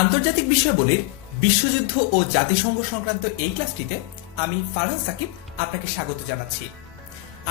আন্তর্জাতিক বিষয়াবলীর বিশ্বযুদ্ধ ও জাতিসংঘ সংক্রান্ত এই ক্লাসটিতে আমি ফারহান সাকিব আপনাকে স্বাগত জানাচ্ছি।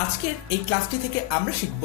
আজকের এই ক্লাসটি থেকে আমরা শিখব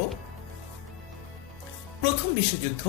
প্রথম বিশ্বযুদ্ধ,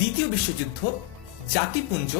দ্বিতীয় বিশ্বযুদ্ধ, জাতিপুঞ্জ,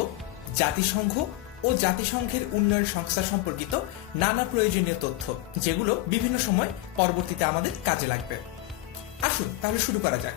জাতিসংঘ ও জাতিসংঘের উন্নয়ন সংস্থা সম্পর্কিত নানা প্রয়োজনীয় তথ্য, যেগুলো বিভিন্ন সময় পরবর্তীতে আমাদের কাজে লাগবে। আসুন তাহলে শুরু করা যাক।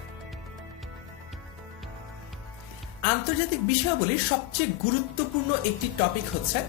আন্তর্জাতিক বিষয়াবলীর সবচেয়ে গুরুত্বপূর্ণ একটি টপিক হচ্ছে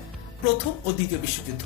প্রথম ও দ্বিতীয় বিশ্বযুদ্ধ।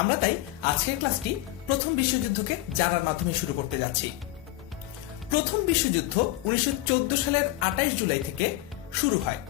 আমরা তাই আজকের ক্লাসটি প্রথম বিশ্বযুদ্ধকে জানার মাধ্যমে শুরু করতে যাচ্ছি। প্রথম বিশ্বযুদ্ধ 1914 সালের 28 জুলাই থেকে শুরু হয়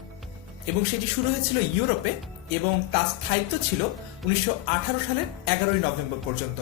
এবং সেটি শুরু হয়েছিল ইউরোপে এবং তার স্থায়িত্ব ছিল 1918 সালের 11 নভেম্বর পর্যন্ত।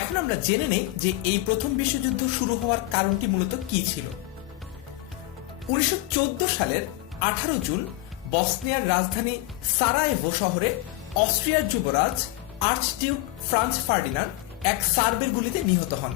এখন আমরা জেনে নেই যে এই প্রথম বিশ্বযুদ্ধ শুরু হওয়ার কারণটি মূলত কি ছিল। 1914 সালের 18 জুন বসনিয়ার রাজধানী সারায়েভো শহরে অস্ট্রিয়ার যুবরাজ আর্চডিউক ফ্রান্স ফার্ডিনান্ড এক সার্বের গুলিতে নিহত হন,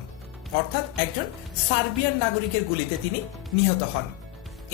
অর্থাৎ একজন সার্বিয়ান নাগরিকের গুলিতে তিনি নিহত হন।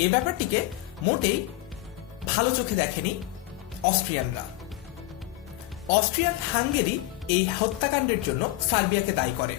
এই ব্যাপারটিকে মোটেই ভালো চোখে দেখেনি অস্ট্রিয়ানরা। অস্ট্রিয়ান হাঙ্গেরি এই হত্যাকাণ্ডের জন্য সার্বিয়াকে দায়ী করে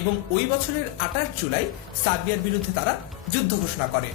এবং ওই বছরের 28 জুলাই সার্বিয়ার বিরুদ্ধে তারা যুদ্ধ ঘোষণা করে।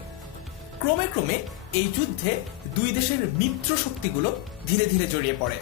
ক্রমে ক্রমে এই যুদ্ধে দুই দেশের মিত্র শক্তিগুলো ধীরে ধীরে জড়িয়ে পড়ে।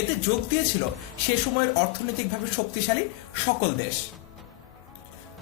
এতে যোগ দিয়েছিল সে সময়ের অর্থনৈতিকভাবে শক্তিশালী সকল দেশ।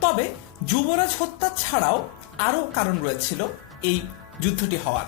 তবে যুবরাজ হত্যা ছাড়াও আরও কারণ রয়েছিল এই যুদ্ধটি হওয়ার।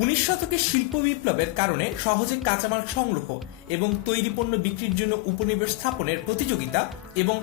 19 শতকের শিল্প বিপ্লবের কারণে সহজে কাঁচামাল সংগ্রহ এবং তৈরি পণ্য বিক্রির জন্য উপনিবেশ স্থাপনের প্রতিযোগিতা এবং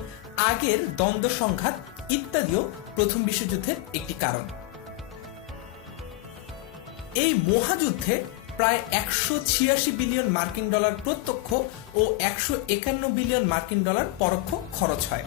আগের দ্বন্দ্ব সংঘাত ইত্যাদিও প্রথম বিশ্বযুদ্ধের একটি কারণ। এই মহাযুদ্ধে প্রায় 186 বিলিয়ন মার্কিন ডলার প্রত্যক্ষ ও 151 বিলিয়ন মার্কিন ডলার পরোক্ষ খরচ হয়।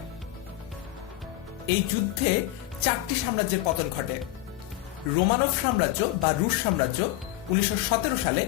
এই যুদ্ধে 4টি সাম্রাজ্যের পতন ঘটে। রোমানভ সাম্রাজ্য বা রুশ সাম্রাজ্য 1917 সালে,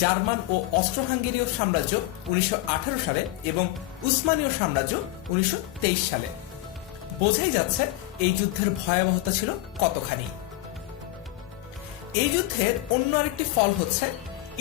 জার্মান ও অস্ট্রো হাঙ্গেরীয় সাম্রাজ্য 1918 সালে এবং উসমানীয় সাম্রাজ্য 1923 সালে। বোঝাই যাচ্ছে এই যুদ্ধের ভয়াবহতা ছিল কতখানি। এই যুদ্ধের অন্য আরেকটি ফল হচ্ছে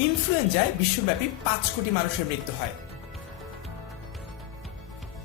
ইনফ্লুয়েঞ্জায় বিশ্বব্যাপী 5 কোটি মানুষের মৃত্যু হয়।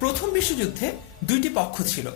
প্রথম বিশ্বযুদ্ধে দুইটি পক্ষ ছিল,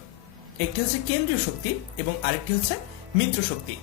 একটি হচ্ছে কেন্দ্রীয় শক্তি এবং আরেকটি হচ্ছে মিত্র শক্তি।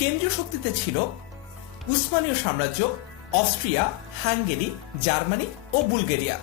কেন্দ্রীয় শক্তিতে ছিল উসমানীয় সাম্রাজ্য, অস্ট্রিয়া, হাঙ্গেরি, জার্মানি ও বুলগেরিয়া।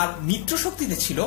আর মিত্র শক্তিতে ছিল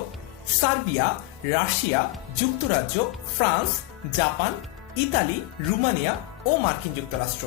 সার্বিয়া, রাশিয়া, যুক্তরাজ্য, ফ্রান্স, জাপান, ইতালি, রোমানিয়া ও মার্কিন যুক্তরাষ্ট্র।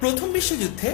প্রথম বিশ্বযুদ্ধে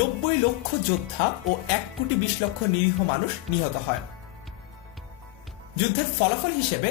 90 লক্ষ যোদ্ধা ও 1 কোটি 20 লক্ষ নিরীহ মানুষ নিহত হয়। যুদ্ধের ফলাফল হিসেবে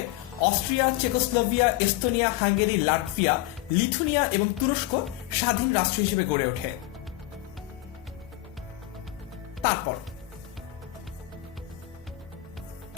Austria, Czechoslovakia, Estonia, Hungary, Latvia, Lithuania এবং তুরস্ক স্বাধীন রাষ্ট্র হিসেবে গড়ে ওঠে।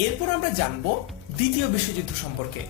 এরপর আমরা জানব দ্বিতীয় বিশ্বযুদ্ধ সম্পর্কে।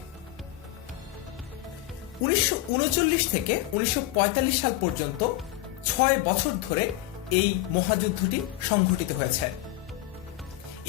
1939 থেকে 1945 সাল পর্যন্ত 6 বছর ধরে এই মহাযুদ্ধটি সংঘটিত হয়েছে।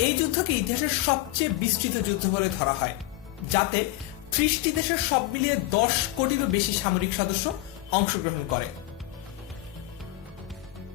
এই যুদ্ধকে ইতিহাসের সবচেয়ে বিস্তৃত যুদ্ধ বলে ধরা হয়, যাতে 30টি দেশের সব মিলিয়ে 10 কোটিরও বেশি সামরিক সদস্য অংশগ্রহণ করে।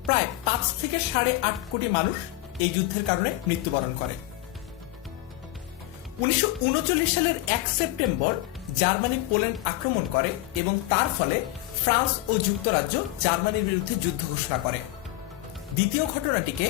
প্রায় 5 থেকে 8.5 কোটি মানুষ এই যুদ্ধের কারণে মৃত্যুবরণ করে। 1939 সালের 1 সেপ্টেম্বর জার্মানি পোল্যান্ড আক্রমণ করে এবং তার ফলে ফ্রান্স ও যুক্তরাজ্য জার্মানির বিরুদ্ধে যুদ্ধ ঘোষণা করে। দ্বিতীয় ঘটনাটিকে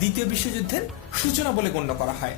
দ্বিতীয় বিশ্বযুদ্ধের সূচনা বলে গণ্য করা হয়।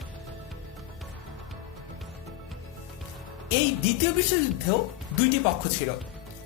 এই দ্বিতীয় বিশ্বযুদ্ধেও দুইটি পক্ষ ছিল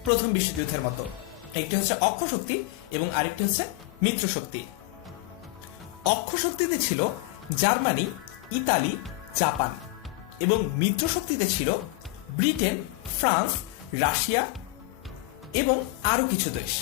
প্রথম বিশ্বযুদ্ধের মতো, একটি হচ্ছে অক্ষ শক্তি এবং আরেকটি হচ্ছে মিত্র শক্তি। অক্ষ শক্তিতে ছিল জার্মানি, ইতালি, জাপান এবং মিত্র শক্তিতে ছিল ব্রিটেন, ফ্রান্স, রাশিয়া এবং আরো কিছু দেশ।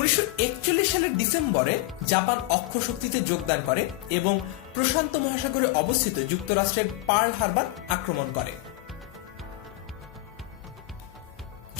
1941 সালের ডিসেম্বরে জাপান অক্ষ শক্তিতে যোগদান করে এবং প্রশান্ত মহাসাগরে অবস্থিত যুক্তরাষ্ট্রের পার্ল হারবার আক্রমণ করে।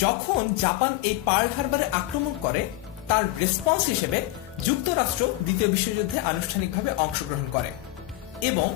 যখন জাপান এই পার্ল হারবারে আক্রমণ করে, তার রেসপন্স হিসেবে যুক্তরাষ্ট্র দ্বিতীয় বিশ্বযুদ্ধে আনুষ্ঠানিকভাবে অংশগ্রহণ করে এবং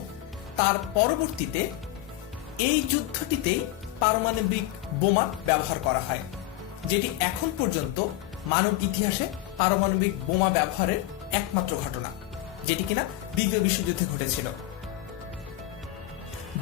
তার পরবর্তীতে এই যুদ্ধটিতেই পারমাণবিক বোমা ব্যবহার করা হয়, যেটি এখন পর্যন্ত মানব ইতিহাসে পারমাণবিক বোমা ব্যবহারের একমাত্র ঘটনা, যেটি কিনা দ্বিতীয় বিশ্বযুদ্ধে ঘটেছিল।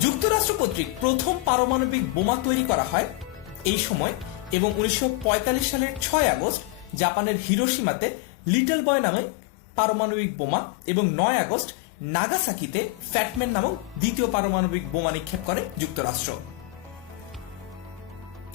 যুক্তরাষ্ট্র কর্তৃক প্রথম পারমাণবিক বোমা তৈরি করা হয় এই সময়, এবং 1945 সালের 6 আগস্ট জাপানের হিরোশিমাতে লিটল বয় নামে পারমাণবিক বোমা এবং 9 আগস্ট নাগাসাকিতে ফ্যাটম্যান নামক দ্বিতীয় পারমাণবিক বোমা নিক্ষেপ করে যুক্তরাষ্ট্র।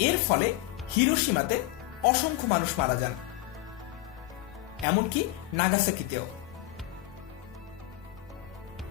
এর ফলে হিরোশিমাতে অসংখ্য মানুষ মারা যান, এমনকি নাগাসাকিতেও।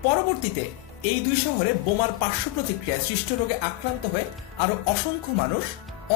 পরবর্তীতে এই দুই শহরে বোমার পার্শ্ব প্রতিক্রিয়ায় সৃষ্ট রোগে আক্রান্ত হয়ে আরো অসংখ্য মানুষ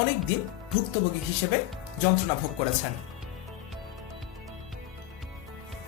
অনেকদিন ভুক্তভোগী হিসেবে যন্ত্রণা ভোগ করেছেন।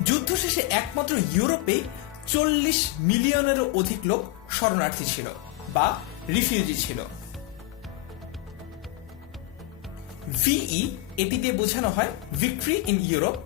যুদ্ধ শেষে একমাত্র ইউরোপেই 40 মিলিয়নেরও অধিক লোক শরণার্থী ছিল বা রিফিউজি ছিল। ভিই এটি দিয়ে বোঝানো হয় ভিক্টরি ইন ইউরোপ।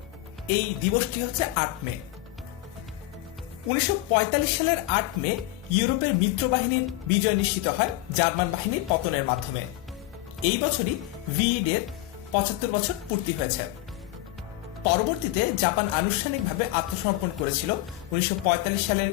এই দিবসটি হচ্ছে 8 মে। 1945 সালের 8 মে ইউরোপের মিত্রবাহিনীর বিজয় নিশ্চিত হয় জার্মান বাহিনীর পতনের মাধ্যমে। এই বছরই ভিই ডের 75 বছর পূর্তি হয়েছে। পরবর্তীতে জাপান আনুষ্ঠানিকভাবে আত্মসমর্পণ করেছিল 1945 সালের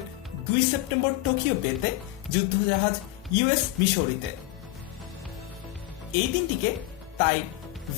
2 সেপ্টেম্বর টোকিও বেতে যুদ্ধজাহাজ ইউএস মিসৌরিতে। এই দিনটিকে তাই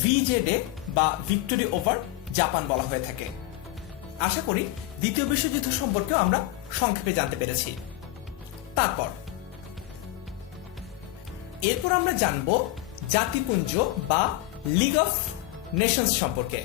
ভিজে ডে বা ভিক্টোরি ওভার জাপান বলা হয়ে থাকে। আশা করি দ্বিতীয় বিশ্বযুদ্ধ সম্পর্কেও আমরা সংক্ষেপে জানতে পেরেছি। এরপর আমরা জানব জাতিপুঞ্জ বা লিগ অফ নেশনস সম্পর্কে।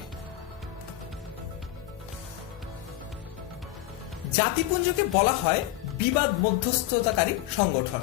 জাতিপুঞ্জকে বলা হয় বিবাদ মধ্যস্থতাকারী সংগঠন।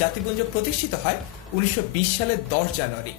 জাতিপুঞ্জ প্রতিষ্ঠিত হয় 1920 সালের 10 জানুয়ারি।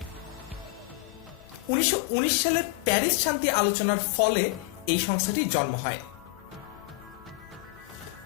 1919 সালের প্যারিস শান্তি আলোচনার ফলে এই সংস্থাটির জন্ম হয়।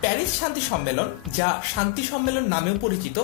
প্যারিস শান্তি সম্মেলন, যা শান্তি সম্মেলন নামেও পরিচিত,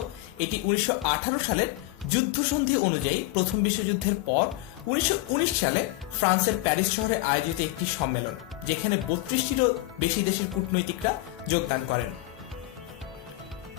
এটি 1918 সালের যুদ্ধসন্ধি অনুযায়ী প্রথম বিশ্বযুদ্ধের পর 1919 সালে ফ্রান্সের প্যারিস শহরে আয়োজিত একটি সম্মেলন, যেখানে 32টিরও বেশি দেশের কূটনৈতিকরা যোগদান করেন।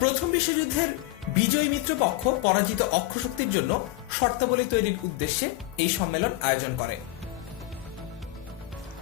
প্রথম বিশ্বযুদ্ধের বিজয়ী মিত্রপক্ষ পরাজিত অক্ষশক্তির জন্য শর্তাবলী তৈরির উদ্দেশ্যে এই সম্মেলন আয়োজন করে।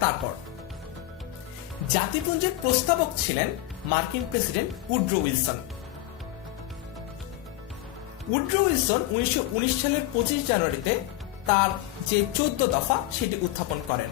তারপর জাতিপুঞ্জের প্রস্তাবক ছিলেন মার্কিন president Woodrow Wilson. Woodrow Wilson 1919 সালের 25 জানুয়ারিতে তার যে 14 দফা সেটি উত্থাপন করেন।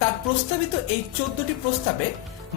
তার প্রস্তাবিত এই 14টি প্রস্তাবে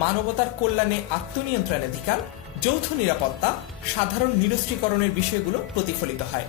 মানবতার কল্যাণে আত্মনিয়ন্ত্রণাধিকার, যৌথ নিরাপত্তা, সাধারণ নিরস্ত্রীকরণের বিষয়গুলো প্রতিফলিত হয়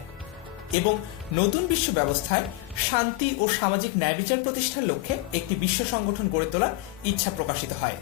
এবং নতুন বিশ্ব ব্যবস্থায় শান্তি ও সামাজিক ন্যায় বিচার প্রতিষ্ঠার লক্ষ্যে একটি বিশ্ব সংগঠন গড়ে তোলার ইচ্ছা প্রকাশিত হয়।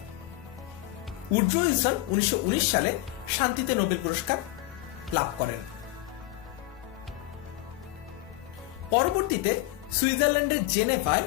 উড্রো উইলসন 1919 সালে শান্তিতে নোবেল পুরস্কার লাভ করেন। পরবর্তীতে সুইজারল্যান্ডের জেনেভায়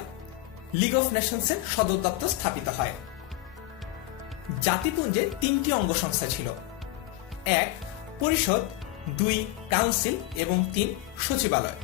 লিগ অফ নেশনসের সদর দপ্তর স্থাপিত হয়। জাতিপুঞ্জে 3টি অঙ্গ সংস্থা ছিল: 1 পরিষদ, 2 কাউন্সিল এবং 3 সচিবালয়।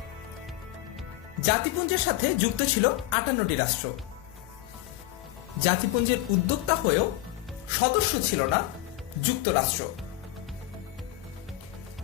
জাতিপুঞ্জের সাথে যুক্ত ছিল 58টি রাষ্ট্র। জাতিপুঞ্জের উদ্যোক্তা হয়েও সদস্য ছিল না যুক্তরাষ্ট্র।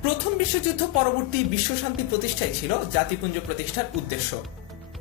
প্রথম বিশ্বযুদ্ধ পরবর্তী বিশ্বশান্তি প্রতিষ্ঠাই ছিল জাতিপুঞ্জ প্রতিষ্ঠার উদ্দেশ্য।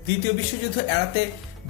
দ্বিতীয় বিশ্বযুদ্ধ এড়াতে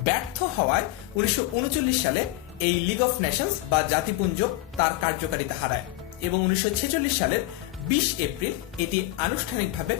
ব্যর্থ হওয়ায় 1939 সালে এই লিগ অফ নেশনস বা জাতিপুঞ্জ তার কার্যকারিতা হারায় এবং 1946 সালের 20 এপ্রিল এটি আনুষ্ঠানিকভাবে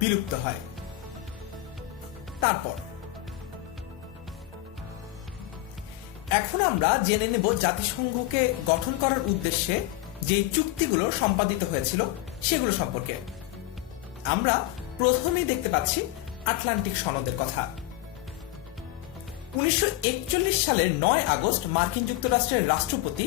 বিলুপ্ত হয়। তারপর এখন আমরা জেনে নেব জাতিসংঘকে গঠন করার উদ্দেশ্যে যে চুক্তিগুলো সম্পাদিত হয়েছিল সেগুলো সম্পর্কে। আমরা প্রথমেই দেখতে পাচ্ছি আটলান্টিক সনদের কথা। 1941 সালের 9 আগস্ট মার্কিন যুক্তরাষ্ট্রের রাষ্ট্রপতি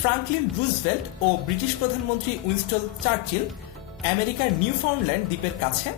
ফ্রাঙ্কলিন রুজভেল্ট ও ব্রিটিশ প্রধানমন্ত্রী উইনস্টন চার্চিল আমেরিকার নিউফাউন্ডল্যান্ড দ্বীপের কাছে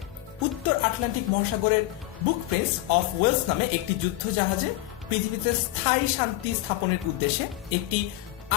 উত্তর আটলান্টিক মহাসাগরের বুক প্রিন্স অফ ওয়েলস নামে একটি যুদ্ধ জাহাজে পৃথিবীতে স্থায়ী শান্তি স্থাপনের উদ্দেশ্যে একটি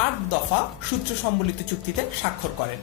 8 দফা সূত্র সম্বলিত চুক্তিতে স্বাক্ষর করেন।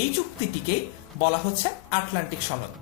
এই চুক্তিটিকে বলা হচ্ছে আটলান্টিক সনদ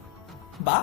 বা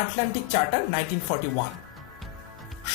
আটলান্টিক চার্টার 1941।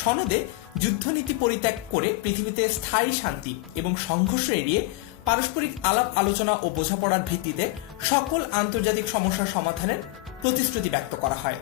সনদে যুদ্ধনীতি পরিত্যাগ করে পৃথিবীতে স্থায়ী শান্তি এবং সংঘর্ষ এড়িয়ে পারস্পরিক আলাপ আলোচনা ও বোঝাপড়ার ভিত্তিতে সকল আন্তর্জাতিক সমস্যার সমাধানের প্রতিশ্রুতি ব্যক্ত করা হয়।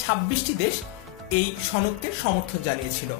26টি দেশ এই সনদকে সমর্থন জানিয়েছিল।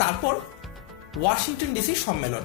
তারপর ওয়াশিংটন ডিসি সম্মেলন।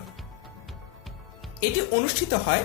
এটি অনুষ্ঠিত হয়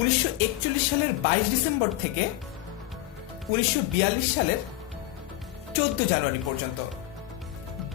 1941 সালের 22 ডিসেম্বর থেকে 1942 সালের 14 জানুয়ারি পর্যন্ত।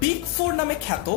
বিগ ফোর নামে খ্যাত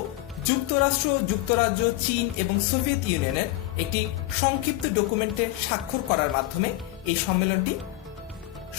যুক্তরাষ্ট্র, যুক্তরাজ্য, চীন এবং সোভিয়েত ইউনিয়নের একটি সংক্ষিপ্ত ডকুমেন্টে স্বাক্ষর করার মাধ্যমে এই সম্মেলনটি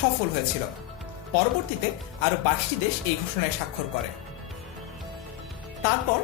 সফল হয়েছিল। পরবর্তীতে আরো 22টি দেশ এই ঘোষণায় স্বাক্ষর করে। তারপর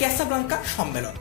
ক্যাসাব্লাঙ্কা সম্মেলন।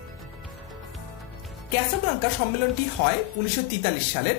ক্যাসাব্লাঙ্কা সম্মেলনটি হয় 1943 সালের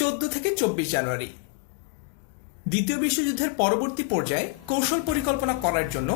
14 থেকে 24 জানুয়ারি। দ্বিতীয় বিশ্বযুদ্ধের পরবর্তী পর্যায়ে কৌশল পরিকল্পনা করার জন্য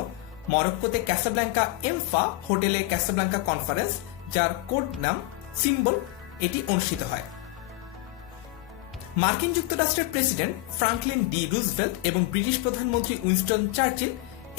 মরক্কোতে ক্যাসাব্লাঙ্কা এমফা হোটেলে ক্যাসাব্লাঙ্কা কনফারেন্স, যার কোড নাম সিম্বল, এটি অনুষ্ঠিত হয়। মার্কিন যুক্তরাষ্ট্রের প্রেসিডেন্ট ফ্রাঙ্কলিন ডি রুজভেল্ট এবং ব্রিটিশ প্রধানমন্ত্রী উইনস্টন চার্চিল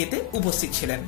এতে উপস্থিত ছিলেন।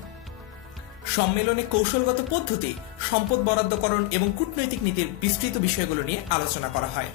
সম্মেলনে কৌশলগত পদ্ধতি, সম্পদ বরাদ্দকরণ এবং কূটনৈতিক নীতির বিস্তৃত বিষয়গুলো নিয়ে আলোচনা করা হয়।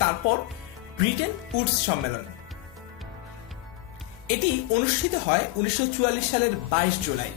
তারপর ব্রিটেন উডস সম্মেলন। এটি অনুষ্ঠিত হয় 1944 সালের 22 জুলাই।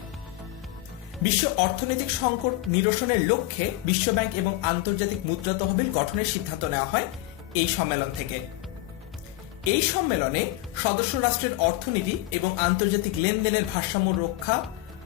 বিশ্ব অর্থনৈতিক সংকট নিরসনের লক্ষ্যে বিশ্বব্যাংক এবং আন্তর্জাতিক মুদ্রা তহবিল গঠনের সিদ্ধান্ত নেওয়া হয় এই সম্মেলন থেকে। এই সম্মেলনে সদস্য রাষ্ট্রের অর্থনীতি এবং আন্তর্জাতিক লেনদেনের ভারসাম্য রক্ষা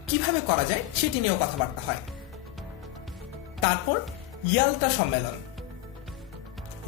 কিভাবে করা যায় সেটি নিয়েও কথাবার্তা হয়। তারপর ইয়াল্টা সম্মেলন।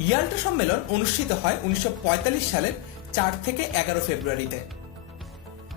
ইয়াল্টা সম্মেলন অনুষ্ঠিত হয় 1945 সালের 4 থেকে 11 ফেব্রুয়ারিতে।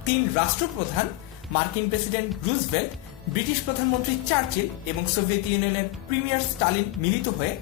3 রাষ্ট্রপ্রধান, মার্কিন প্রেসিডেন্ট রুজভেল্ট, ব্রিটিশ প্রধানমন্ত্রী চার্চিল এবং সোভিয়েত ইউনিয়নের প্রিমিয়ার স্টালিন মিলিত হয়ে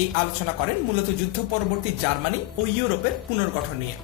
এই আলোচনা করেন মূলত যুদ্ধ পরবর্তী জার্মানি ও ইউরোপের পুনর্গঠন নিয়ে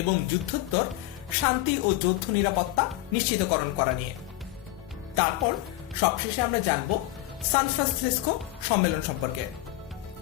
এবং যুদ্ধোত্তর শান্তি ও যৌথ নিরাপত্তা নিশ্চিতকরণ করা নিয়ে। তারপর সবশেষে আমরা জানব সান ফ্রান্সিসকো সম্মেলন সম্পর্কে।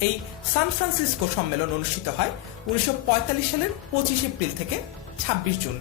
এই সান ফ্রান্সিসকো সম্মেলন অনুষ্ঠিত হয় 1945 সালের 25 এপ্রিল থেকে 26 জুন।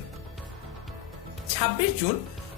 26 জুন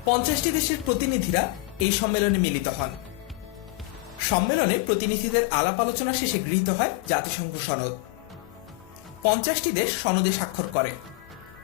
50টি দেশের প্রতিনিধিরা এই সম্মেলনে মিলিত হন। সম্মেলনে প্রতিনিধিদের আলাপ আলোচনা শেষে গৃহীত হয় জাতিসংঘ সনদ। 50টি দেশ সনদে স্বাক্ষর করে।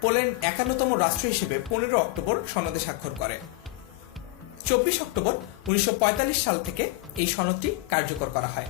পোল্যান্ড 51তম রাষ্ট্র হিসেবে 15 অক্টোবর সনদে স্বাক্ষর করে। 24 অক্টোবর 1945 সাল থেকে এই সনদটি কার্যকর করা হয়।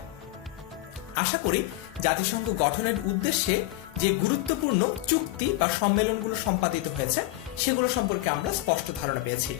আশা করি জাতিসংঘ গঠনের উদ্দেশ্যে যে গুরুত্বপূর্ণ চুক্তি বা সম্মেলনগুলো সম্পাদিত হয়েছে সেগুলো সম্পর্কে আমরা স্পষ্ট ধারণা পেয়েছি।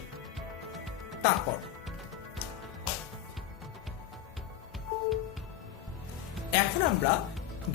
তারপর এখন আমরা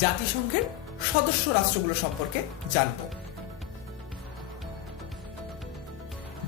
জাতিসংঘের সদস্য রাষ্ট্রগুলো সম্পর্কে জানব।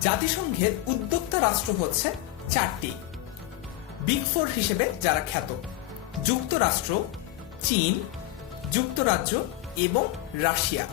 জাতিসংঘের উদ্যোক্তা রাষ্ট্র হচ্ছে 4টি, বিগ ফোর হিসেবে যারা খ্যাত: যুক্তরাষ্ট্র, চীন, যুক্তরাজ্য এবং রাশিয়া।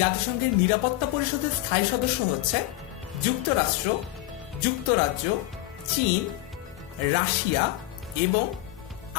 জাতিসংঘের নিরাপত্তা পরিষদের স্থায়ী সদস্য হচ্ছে যুক্তরাষ্ট্র, যুক্তরাজ্য, চীন, রাশিয়া এবং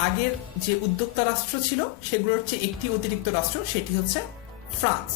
আগের যে উদ্যোক্তা রাষ্ট্র ছিল সেগুলোর হচ্ছে একটি অতিরিক্ত রাষ্ট্র, সেটি হচ্ছে ফ্রান্স।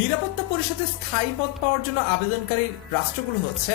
নিরাপত্তা পরিষদে স্থায়ী পদ পাওয়ার জন্য আবেদনকারী রাষ্ট্রগুলো হচ্ছে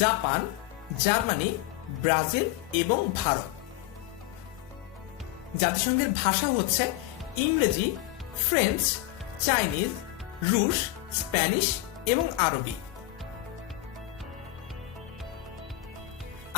জাপান, জার্মানি, ব্রাজিল এবং ভারত। জাতিসংঘের ভাষা হচ্ছে ইংরেজি, ফ্রেঞ্চ, চাইনিজ, রুশ, স্প্যানিশ এবং আরবি।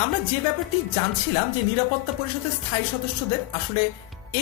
আমরা যে ব্যাপারটি জানছিলাম যে নিরাপত্তা পরিষদের স্থায়ী সদস্যদের আসলে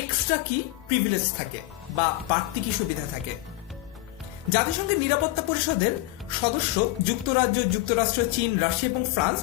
এক্সট্রা কি প্রিভিলেজ থাকে বা বাড়তি কি সুবিধা থাকে। জাতিসংঘের নিরাপত্তা পরিষদের সদস্য যুক্তরাজ্য, যুক্তরাষ্ট্র, চীন, রাশিয়া এবং ফ্রান্স,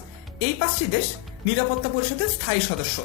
এই 5টি দেশ নিরাপত্তা পরিষদের স্থায়ী সদস্য।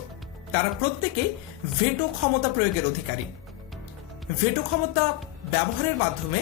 তারা প্রত্যেকেই ভেটো ক্ষমতা প্রয়োগের অধিকারী। ভেটো ক্ষমতা ব্যবহারের মাধ্যমে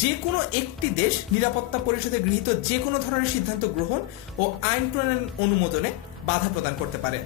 যে কোনো একটি দেশ নিরাপত্তা পরিষদে গৃহীত যে কোনো ধরনের সিদ্ধান্ত গ্রহণ ও আইন প্রণয়ন অনুমোদনে বাধা প্রদান করতে পারে।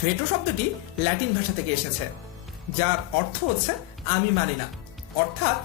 ভেটো শব্দটি ল্যাটিন ভাষা থেকে এসেছে, যার অর্থ হচ্ছে আমি মানি না। অর্থাৎ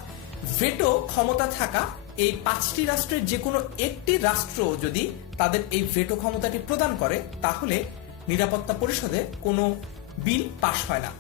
ভেটো ক্ষমতা থাকা এই 5টি রাষ্ট্রের যে কোনো একটি রাষ্ট্র যদি তাদের এই ভেটো ক্ষমতাটি প্রদান করে তাহলে নিরাপত্তা পরিষদে কোনো বিল পাশ হয় না।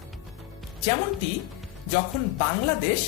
যেমনটি যখন বাংলাদেশ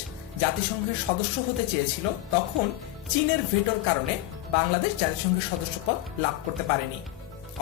জাতিসংঘের সদস্য হতে চেয়েছিল তখন চীনের ভেটোর কারণে বাংলাদেশ জাতিসংঘের সদস্যপদ লাভ করতে পারেনি,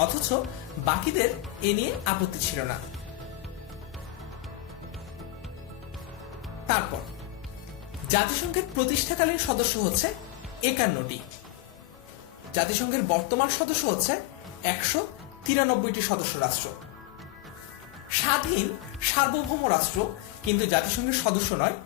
অথচ বাকিদের এ নিয়ে আপত্তি ছিল না। তারপর জাতিসংঘের প্রতিষ্ঠাকালীন সদস্য হচ্ছে 51টি। জাতিসংঘের বর্তমান সদস্য হচ্ছে 193টি সদস্য রাষ্ট্র। স্বাধীন সার্বভৌম রাষ্ট্র কিন্তু জাতিসংঘের সদস্য নয়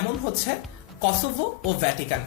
এমন হচ্ছে কসোভো ও ভ্যাটিকান,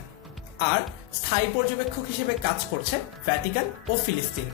আর স্থায়ী পর্যবেক্ষক হিসেবে কাজ করছে ভ্যাটিকান ও ফিলিস্তিন।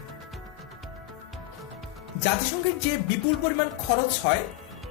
জাতিসংঘের যে বিপুল পরিমাণ খরচ হয়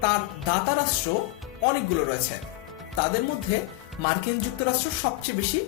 তার দাতা রাষ্ট্র অনেকগুলো রয়েছে। তাদের মধ্যে মার্কিন যুক্তরাষ্ট্র সবচেয়ে বেশি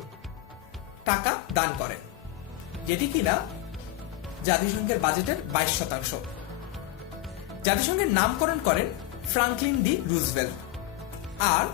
টাকা দান করে, যেটি কিনা জাতিসংঘের বাজেটের 22%। জাতিসংঘের নামকরণ করেন ফ্রাঙ্কলিন ডি রুজভেল্ট। আর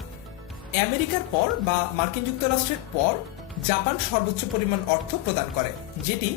আমেরিকার পর বা মার্কিন যুক্তরাষ্ট্রের পর জাপান সর্বোচ্চ পরিমাণ অর্থ প্রদান করে, যেটি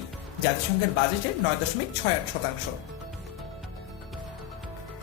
জাতিসংঘের বাজেটের 9.68%।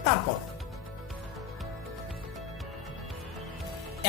তারপর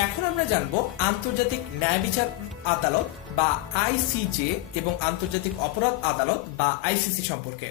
এখন আমরা জানব আন্তর্জাতিক ন্যায় বিচার আদালত বা আইসিজে এবং আন্তর্জাতিক অপরাধ আদালত বা আইসিসি সম্পর্কে।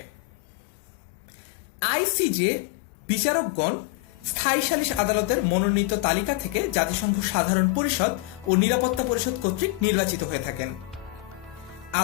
আইসিজে বিচারকগণ স্থায়ী সালিশ আদালতের মনোনীত তালিকা থেকে জাতিসংঘ সাধারণ পরিষদ ও নিরাপত্তা পরিষদ কর্তৃক নির্বাচিত হয়ে থাকেন।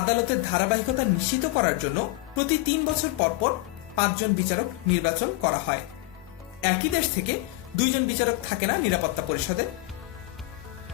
আদালতের ধারাবাহিকতা নিশ্চিত করার জন্য প্রতি 3 বছর পর পর 5 জন বিচারক নির্বাচন করা হয়। একই দেশ থেকে 2 জন বিচারক থাকে না নিরাপত্তা পরিষদে,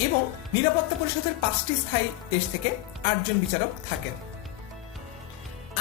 এবং নিরাপত্তা পরিষদের 5টি স্থায়ী দেশ থেকে 8 জন বিচারক থাকেন।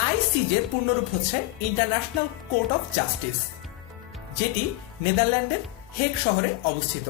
আইসিজের পূর্ণরূপ হচ্ছে ইন্টারন্যাশনাল কোর্ট অফ জাস্টিস, যেটি নেদারল্যান্ডের হেগ শহরে অবস্থিত।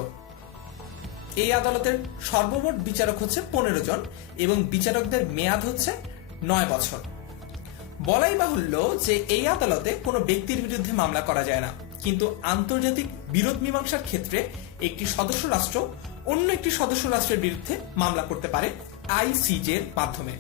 এই আদালতের সর্বমোট বিচারক হচ্ছে 15 জন এবং বিচারকদের মেয়াদ হচ্ছে 9 বছর। বলাই বাহুল্য যে এই আদালতে কোনো ব্যক্তির বিরুদ্ধে মামলা করা যায় না, কিন্তু আন্তর্জাতিক বিরোধ মীমাংসার ক্ষেত্রে একটি সদস্য রাষ্ট্র অন্য একটি সদস্য রাষ্ট্রের বিরুদ্ধে মামলা করতে পারে আইসিজের মাধ্যমে।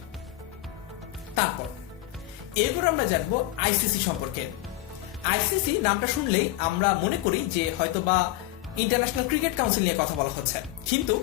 তারপর এরপর আমরা জানবো আইসিসি সম্পর্কে। আইসিসি নামটা শুনলেই আমরা মনে করি যে হয়তোবা ইন্টারন্যাশনাল ক্রিকেট কাউন্সিল নিয়ে কথা বলা হচ্ছে, কিন্তু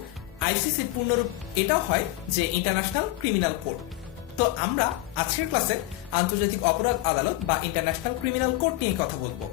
আইসিসির পূর্ণরূপ এটাও হয় যে ইন্টারন্যাশনাল ক্রিমিনাল কোর্ট। তো আমরা আজকের ক্লাসে আন্তর্জাতিক অপরাধ আদালত বা ইন্টারন্যাশনাল ক্রিমিনাল কোর্ট নিয়ে কথা বলবো।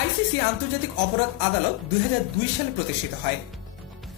আইসিসি আন্তর্জাতিক অপরাধ আদালত 2002 সালে প্রতিষ্ঠিত হয়।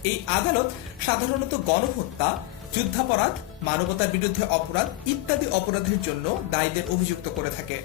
এই আদালত সাধারণত গণহত্যা, যুদ্ধাপরাধ, মানবতার বিরুদ্ধে অপরাধ ইত্যাদি অপরাধের জন্য দায়ীদের অভিযুক্ত করে থাকে।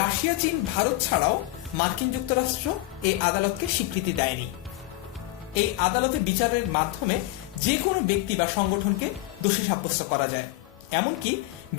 রাশিয়া, চীন, ভারত ছাড়াও মার্কিন যুক্তরাষ্ট্র এই আদালতকে স্বীকৃতি দেয়নি। এই আদালতে বিচারের মাধ্যমে যে কোনো ব্যক্তি বা সংগঠনকে দোষী সাব্যস্ত করা যায়, এমনকি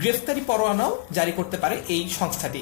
গ্রেফতারি পরোয়ানাও জারি করতে পারে এই সংস্থাটি।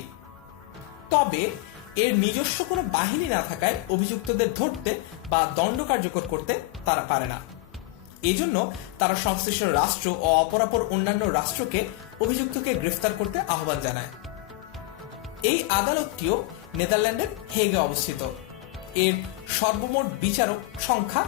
তবে এর নিজস্ব কোনো বাহিনী না থাকায় অভিযুক্তদের ধরতে বা দণ্ড কার্যকর করতে তারা পারে না। এজন্য তারা সংশ্লিষ্ট রাষ্ট্র ও অপরাপর অন্যান্য রাষ্ট্রকে অভিযুক্তকে গ্রেফতার করতে আহ্বান জানায়। এই আদালতটিও নেদারল্যান্ডের হেগে অবস্থিত। এর সর্বমোট বিচারক সংখ্যা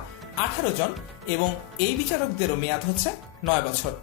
18 জন এবং এই বিচারকদেরও মেয়াদ হচ্ছে 9 বছর।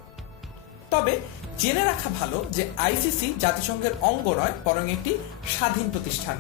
তবে জেনে রাখা ভালো যে আইসিসি জাতিসংঘের অঙ্গ নয়, বরং একটি স্বাধীন প্রতিষ্ঠান।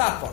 তারপর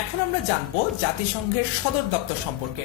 এখন আমরা জানব জাতিসংঘের সদর দপ্তর সম্পর্কে।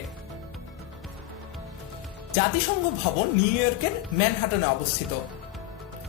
জাতিসংঘ ভবন নিউ ইয়র্কের ম্যানহাটনে অবস্থিত।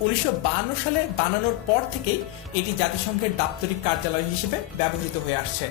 1952 সালে বানানোর পর থেকেই এটি জাতিসংঘের দাপ্তরিক কার্যালয় হিসেবে ব্যবহৃত হয়ে আসছে।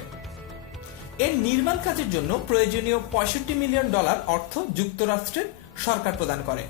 এর নির্মাণ কাজের জন্য প্রয়োজনীয় $65 মিলিয়ন অর্থ যুক্তরাষ্ট্রের সরকার প্রদান করে।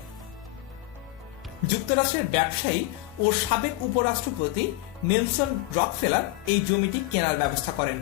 যুক্তরাষ্ট্রের ব্যবসায়ী ও সাবেক উপরাষ্ট্রপতি নেলসন রকফেলার এই জমিটি কেনার ব্যবস্থা করেন।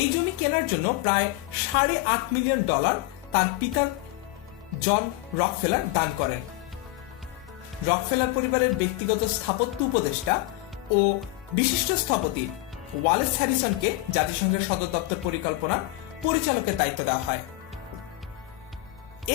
এই জমি কেনার জন্য প্রায় $8.5 মিলিয়ন তার পিতা জন রকফেলার দান করেন। রকফেলার পরিবারের ব্যক্তিগত স্থাপত্য উপদেষ্টা ও বিশিষ্ট স্থপতি ওয়ালেস হ্যারিসনকে জাতিসংঘের সদর দপ্তর পরিকল্পনার পরিচালকের দায়িত্ব দেওয়া হয়।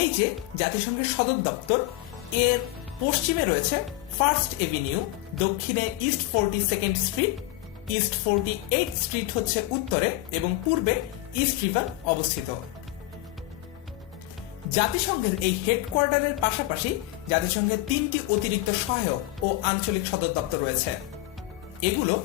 এই যে জাতিসংঘের সদর দপ্তর, এর পশ্চিমে রয়েছে ফার্স্ট এভিনিউ, দক্ষিণে east 42nd street, east 48th street হচ্ছে উত্তরে এবং পূর্বে ইস্ট রিভার অবস্থিত। জাতিসংঘের এই হেডকোয়ার্টারের পাশাপাশি জাতিসংঘের 3টি অতিরিক্ত সহায়ক ও আঞ্চলিক সদর দপ্তর রয়েছে। এগুলো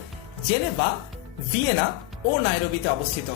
জেনেভা, ভিয়েনা ও নাইরোবিতে অবস্থিত।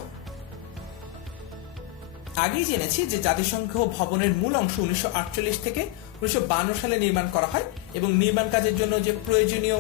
আগেই জেনেছি যে জাতিসংঘ ভবনের মূল অংশ 1948 থেকে 1952 সালে নির্মাণ করা হয় এবং নির্মাণ কাজের জন্য যে প্রয়োজনীয়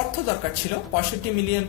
অর্থ দরকার ছিল $65 মিলিয়ন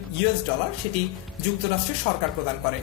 সেটি যুক্তরাষ্ট্রের সরকার প্রদান করে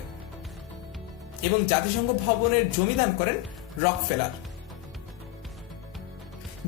এবং জাতিসংঘ ভবনের জমি দান করেন রকফেলার।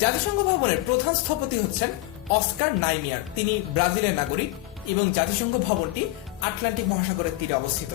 জাতিসংঘ ভবনের প্রধান স্থপতি হচ্ছেন অস্কার নাইমিয়ার। তিনি ব্রাজিলের নাগরিক এবং জাতিসংঘ ভবনটি আটলান্টিক মহাসাগরের তীরে অবস্থিত।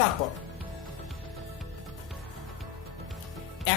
তারপর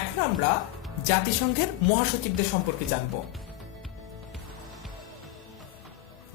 এখন আমরা জাতিসংঘের মহাসচিবদের সম্পর্কে জানব।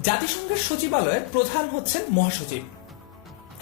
জাতিসংঘের সচিবালয়ের প্রধান হচ্ছেন মহাসচিব।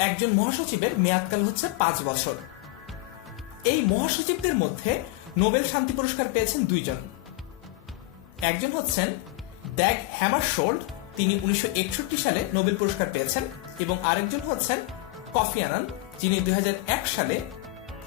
একজন মহাসচিবের মেয়াদকাল হচ্ছে 5 বছর। এই মহাসচিবদের মধ্যে নোবেল শান্তি পুরস্কার পেয়েছেন 2 জন। একজন হচ্ছেন ড্যাগ হ্যামারশোল্ড, তিনি 1961 সালে নোবেল পুরস্কার পেয়েছেন, এবং আরেকজন হচ্ছেন কফি আনান, যিনি 2001 সালে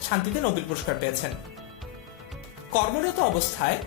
শান্তিতে নোবেল পুরস্কার পেয়েছেন। কর্মরত অবস্থায়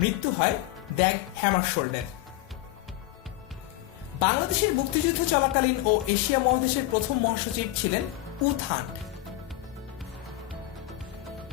মৃত্যু হয় ড্যাগ হ্যামারশোল্ডের। বাংলাদেশের মুক্তিযুদ্ধ চলাকালীন ও এশিয়া মহাদেশের প্রথম মহাসচিব ছিলেন উ থান্ট।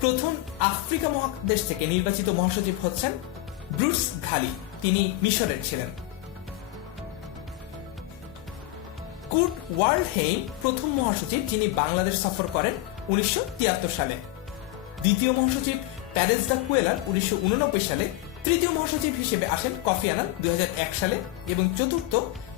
প্রথম আফ্রিকা মহাদেশ থেকে নির্বাচিত মহাসচিব হচ্ছেন ব্রুটস ঘালি, তিনি মিশরের ছিলেন। কুর্ট ওয়াল্ডহেইম প্রথম মহাসচিব, যিনি বাংলাদেশ সফর করেন 1973 সালে। দ্বিতীয় মহাসচিব প্যারেস দা কুয়েলার 1989 সালে। তৃতীয় মহাসচিব হিসেবে আসেন কফি আনান 2001 সালে এবং চতুর্থ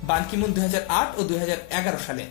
বান কি মুন 2008 ও 2011 সালে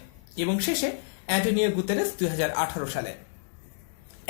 এবং শেষে অ্যান্টোনিও গুতেরেস 2018 সালে।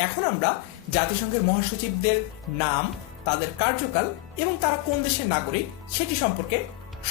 এখন আমরা জাতিসংঘের মহাসচিবদের নাম, তাদের কার্যকাল এবং তারা কোন দেশের নাগরিক সেটি সম্পর্কে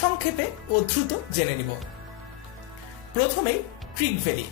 সংক্ষেপে ও দ্রুত জেনে নিব। প্রথমেই ট্রিগভেলি।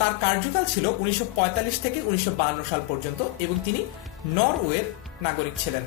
তার কার্যকাল ছিল 1945 থেকে 1952 সাল পর্যন্ত এবং তিনি নরওয়ের নাগরিক ছিলেন।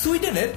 সুইডেনের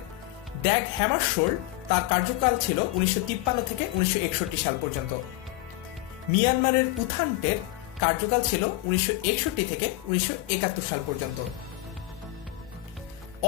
ড্যাগ হ্যামারশোল্ড, তার কার্যকাল ছিল 1953 থেকে 1961 সাল পর্যন্ত। মিয়ানমারের উথান্টের কার্যকাল ছিল 1961 থেকে 1971 সাল পর্যন্ত।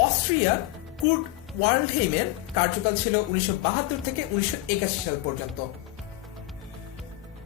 অস্ট্রিয়ার কুর্ট ওয়াল্ডহেইমের কার্যকাল ছিল 1972 থেকে 1981 সাল পর্যন্ত।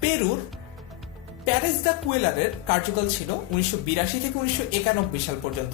পেরুর প্যারেস দা কুয়েলারের কার্যকাল ছিল 1982 থেকে 1991 সাল পর্যন্ত।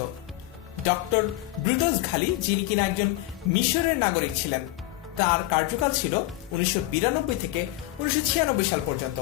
ডক্টর ব্রুটস ঘালি, যিনি কিনা একজন মিশরের নাগরিক ছিলেন, তার কার্যকাল ছিল 1992 থেকে 1996 সাল পর্যন্ত।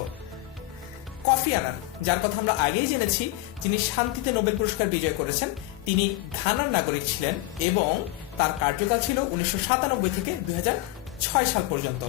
কফি আনান, যার কথা আমরা আগেই জেনেছি, যিনি শান্তিতে নোবেল পুরস্কার বিজয় করেছেন, তিনি ঘানার নাগরিক ছিলেন এবং তার কার্যকাল ছিল 1997 থেকে 2006 সাল পর্যন্ত।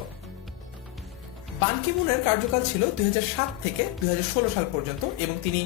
বান কি মুনের কার্যকাল ছিল 2007 থেকে 2016 সাল পর্যন্ত এবং তিনি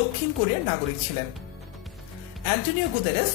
দক্ষিণ কোরিয়ার নাগরিক ছিলেন। অ্যান্টোনিও গুতেরেস,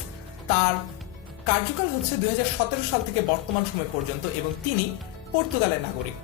তার কার্যকাল হচ্ছে 2017 সাল থেকে বর্তমান সময় পর্যন্ত এবং তিনি পর্তুগালের নাগরিক।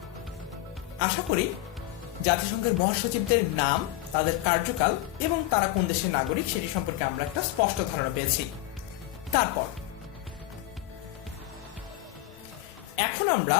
আশা করি জাতিসংঘের মহাসচিবদের নাম, তাদের কার্যকাল এবং তারা কোন দেশের নাগরিক সেটি সম্পর্কে আমরা একটা স্পষ্ট ধারণা পেয়েছি। তারপর এখন আমরা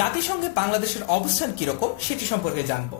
জাতিসংঘে বাংলাদেশের অবস্থান কিরকম সেটি সম্পর্কে জানব।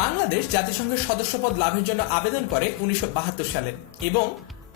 বাংলাদেশ জাতিসংঘের সদস্যপদ লাভের জন্য আবেদন করে 1972 সালে এবং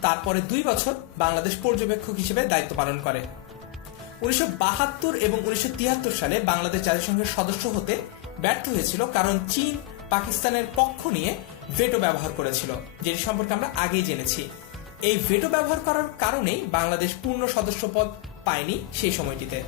তারপরে 2 বছর বাংলাদেশ পর্যবেক্ষক হিসেবে দায়িত্ব পালন করে। 1972 এবং 1973 সালে বাংলাদেশ জাতিসংঘের সদস্য হতে ব্যর্থ হয়েছিল কারণ চীন পাকিস্তানের পক্ষ নিয়ে ভেটো ব্যবহার করেছিল, যেটি সম্পর্কে আমরা আগেই জেনেছি। এই ভেটো ব্যবহার করার কারণেই বাংলাদেশ পূর্ণ সদস্যপদ পায়নি সেই সময়টিতে।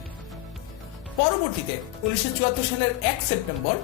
পরবর্তীতে 1974 সালের 1 সেপ্টেম্বর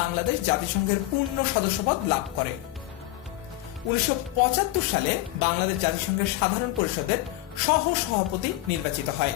বাংলাদেশ জাতিসংঘের পূর্ণ সদস্যপদ লাভ করে। 1975 সালে বাংলাদেশ জাতিসংঘের সাধারণ পরিষদের সহ সভাপতি নির্বাচিত হয়।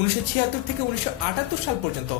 1976 থেকে 1978 সাল পর্যন্ত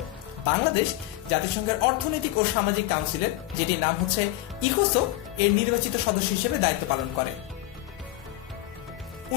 বাংলাদেশ জাতিসংঘের অর্থনৈতিক ও সামাজিক কাউন্সিলের, যেটির নাম হচ্ছে ইকোসোক, এর নির্বাচিত সদস্য হিসেবে দায়িত্ব পালন করে।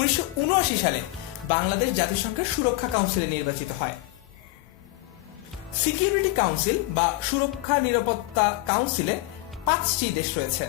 1979 সালে বাংলাদেশ জাতিসংঘের সুরক্ষা কাউন্সিলে নির্বাচিত হয়। সিকিউরিটি কাউন্সিল বা সুরক্ষা নিরাপত্তা কাউন্সিলে 5টি দেশ রয়েছে।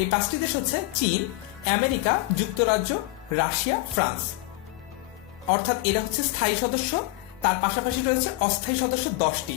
এই 5টি দেশ হচ্ছে চীন, আমেরিকা, যুক্তরাজ্য, রাশিয়া, ফ্রান্স। অর্থাৎ এরা হচ্ছে স্থায়ী সদস্য। তার পাশাপাশি রয়েছে অস্থায়ী সদস্য 10টি।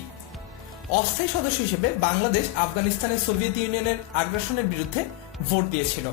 অস্থায়ী সদস্য হিসেবে বাংলাদেশ আফগানিস্তানের সোভিয়েত ইউনিয়নের আগ্রাসনের বিরুদ্ধে ভোট দিয়েছিল,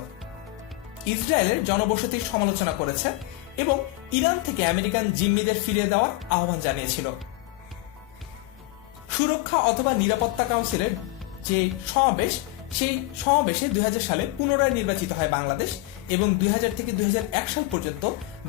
ইসরায়েলের জনবসতির সমালোচনা করেছে এবং ইরান থেকে আমেরিকান জিম্মিদের ফিরিয়ে দেওয়ার আহ্বান জানিয়েছিল। সুরক্ষা অথবা নিরাপত্তা কাউন্সিলের যে সমাবেশ, সেই সমাবেশে 2000 সালে পুনরায় নির্বাচিত হয় বাংলাদেশ এবং 2000 থেকে 2001 সাল পর্যন্ত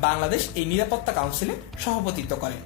বাংলাদেশ এই নিরাপত্তা কাউন্সিলে সভাপতিত্ব করে।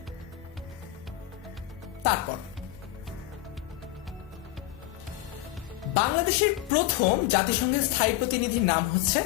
তারপর বাংলাদেশের প্রথম জাতিসংঘের স্থায়ী প্রতিনিধির নাম হচ্ছে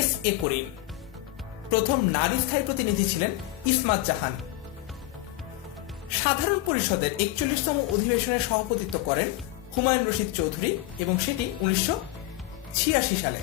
এস.এ. করিম। প্রথম নারী স্থায়ী প্রতিনিধি ছিলেন ইসমাত জাহান। সাধারণ পরিষদের 41তম অধিবেশনের সভাপতিত্ব করেন হুমায়ুন রশিদ চৌধুরী এবং সেটি 1986 সালে।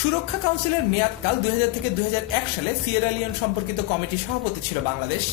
সুরক্ষা কাউন্সিলের মেয়াদকাল 2000 থেকে 2001 সালে সিয়েরা লিওন সম্পর্কিত কমিটির সভাপতি ছিল বাংলাদেশ।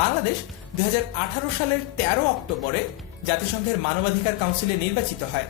বাংলাদেশ 2018 সালের 13 অক্টোবরে জাতিসংঘের মানবাধিকার কাউন্সিলে নির্বাচিত হয়।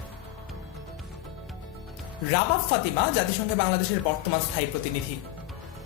রাবাব ফাতিমা জাতিসংঘে বাংলাদেশের বর্তমান স্থায়ী প্রতিনিধি।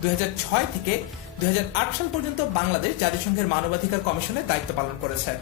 2006 থেকে 2008 সাল পর্যন্ত বাংলাদেশ জাতিসংঘের মানবাধিকার কমিশনের দায়িত্ব পালন করেছে।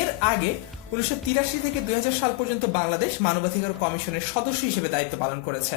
এর আগে 1983 থেকে 2000 সাল পর্যন্ত বাংলাদেশ মানবাধিকার কমিশনের সদস্য হিসেবে দায়িত্ব পালন করেছে।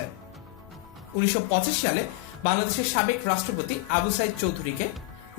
1985 সালে বাংলাদেশের সাবেক রাষ্ট্রপতি আবু সাইদ চৌধুরীকে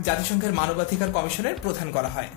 জাতিসংঘের মানবাধিকার কমিশনের প্রধান করা হয়।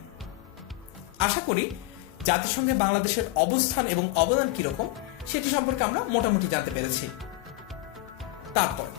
আশা করি জাতিসংঘে বাংলাদেশের অবস্থান এবং অবদান কিরকম সেটি সম্পর্কে আমরা মোটামুটি জানতে পেরেছি। তারপর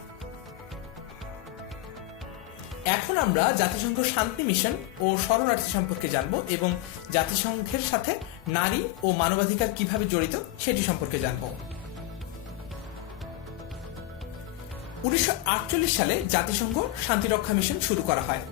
এখন আমরা জাতিসংঘ শান্তি মিশন ও শরণার্থী সম্পর্কে জানব এবং জাতিসংঘের সাথে নারী ও মানবাধিকার কিভাবে জড়িত সেটি সম্পর্কে জানব। 1948 সালে জাতিসংঘ শান্তিরক্ষা মিশন শুরু করা হয়।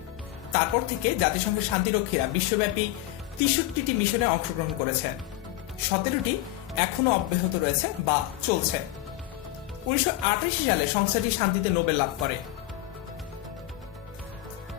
তারপর থেকে জাতিসংঘের শান্তিরক্ষীরা বিশ্বব্যাপী 63টি মিশনে অংশগ্রহণ করেছে। 17টি এখনো অব্যাহত রয়েছে বা চলছে। 1988 সালে সংস্থাটি শান্তিতে নোবেল লাভ করে।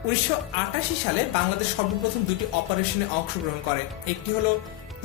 1988 সালে বাংলাদেশ সর্বপ্রথম দুটি অপারেশনে অংশগ্রহণ করে, একটি হলো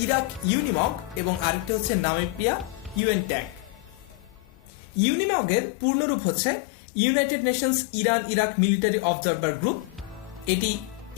ইরাক ইউনিমগ এবং আরেকটি হচ্ছে নামিবিয়া ইউএনট্যাগ। ইউনিমগের পূর্ণরূপ হচ্ছে United Nations Iran Iraq military observer group. এটি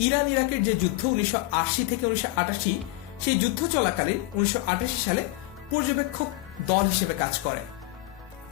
ইরান ইরাকের যে যুদ্ধ 1980 থেকে 1988 সেই যুদ্ধ চলাকালীন 1988 সালে পর্যবেক্ষক দল হিসেবে কাজ করে।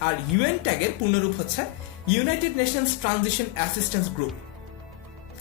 আর ইউএনট্যাগের পূর্ণরূপ হচ্ছে United Nations transition assistance group.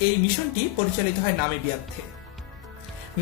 এই মিশনটি পরিচালিত হয় নামিবিয়াতে।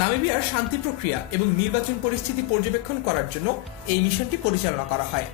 নামিবিয়ার শান্তি প্রক্রিয়া এবং নির্বাচন পরিস্থিতি পর্যবেক্ষণ করার জন্য এই মিশনটি পরিচালনা করা হয়।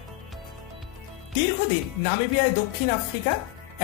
দীর্ঘদিন নামিবিয়ায় দক্ষিণ আফ্রিকা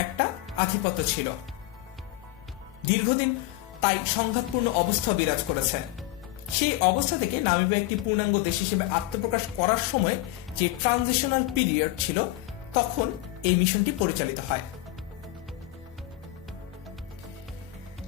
একটা আধিপত্য ছিল। দীর্ঘদিন তাই সংঘাতপূর্ণ অবস্থা বিরাজ করেছে। সেই অবস্থা থেকে নামিবিয়া একটি পূর্ণাঙ্গ দেশ হিসেবে আত্মপ্রকাশ করার সময় যে ট্রানজিশনাল পিরিয়ড ছিল তখন এই মিশনটি পরিচালিত হয়।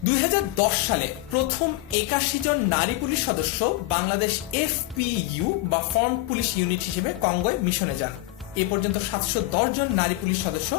2010 সালে প্রথম 81 জন নারী পুলিশ সদস্য বাংলাদেশ এফপিইউ বা ফ্রন্ট পুলিশ ইউনিট হিসেবে কঙ্গোয় মিশনে যান। এ পর্যন্ত 710 জন নারী পুলিশ সদস্য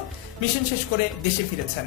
মিশন শেষ করে দেশে ফিরেছেন।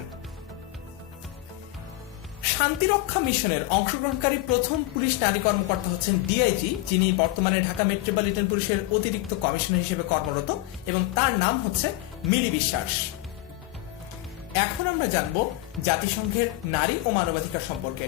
শান্তিরক্ষা মিশনের অংশগ্রহণকারী প্রথম পুলিশ নারী কর্মকর্তা হচ্ছেন ডিআইজি, যিনি বর্তমানে ঢাকা মেট্রোপলিটন পুলিশের অতিরিক্ত কমিশনার হিসেবে কর্মরত এবং তার নাম হচ্ছে মিলি বিশ্বাস। এখন আমরা জানব জাতিসংঘের নারী ও মানবাধিকার সম্পর্কে।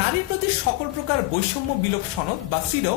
নারীর প্রতি সকল প্রকার বৈষম্য বিলোপ সনদ বা সিডো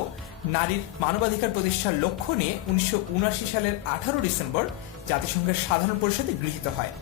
নারীর মানবাধিকার প্রতিষ্ঠার লক্ষ্য নিয়ে 1979 সালের 18 ডিসেম্বর জাতিসংঘের সাধারণ পরিষদে গৃহীত হয়।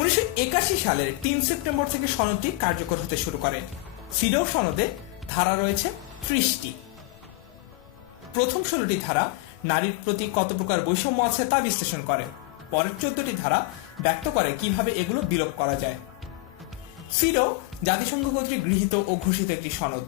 1981 সালের 3 সেপ্টেম্বর থেকে সনদটি কার্যকর হতে শুরু করে। সিডো সনদে ধারা রয়েছে 30টি। প্রথম 16টি ধারা নারীর প্রতি কত প্রকার বৈষম্য আছে তা বিশ্লেষণ করে। পরের 14টি ধারা ব্যক্ত করে কিভাবে এগুলো বিলোপ করা যায়। সিডো জাতিসংঘ কর্তৃক গৃহীত ও ঘোষিত একটি সনদ।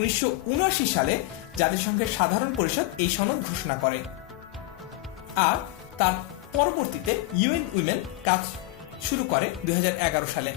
1979 সালে জাতিসংঘের সাধারণ পরিষদ এই সনদ ঘোষণা করে আর তার পরবর্তীতে ইউএন উইমেন কাজ শুরু করে 2011 সালে।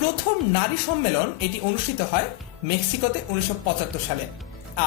প্রথম নারী সম্মেলন এটি অনুষ্ঠিত হয় মেক্সিকোতে 1975 সালে।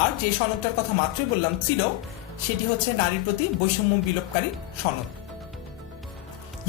আর যে সনদটার কথা মাত্রই বললাম সিডো, সেটি হচ্ছে নারীর প্রতি বৈষম্য বিলোপকারী সনদ।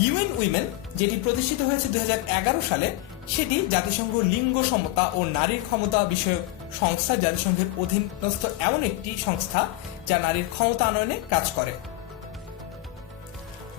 ইউএন উইমেন যেটি প্রতিষ্ঠিত হয়েছে 2011 সালে, সেটি জাতিসংঘ লিঙ্গ সমতা ও নারীর ক্ষমতা বিষয়ক সংস্থা, জাতিসংঘের অধীনস্থ এমন একটি সংস্থা যা নারীর ক্ষমতা আনয়নে কাজ করে।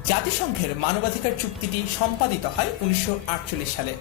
জাতিসংঘের মানবাধিকার চুক্তিটি সম্পাদিত হয় 1948 সালে।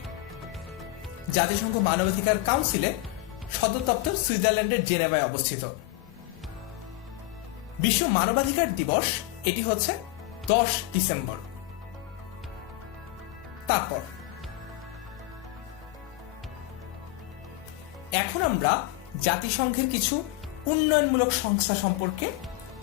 জাতিসংঘ মানবাধিকার কাউন্সিলে সদর দপ্তর সুইজারল্যান্ডের জেনেভায় অবস্থিত। বিশ্ব মানবাধিকার দিবস এটি হচ্ছে 10 ডিসেম্বর। তারপর এখন আমরা জাতিসংঘের কিছু উন্নয়নমূলক সংস্থা সম্পর্কে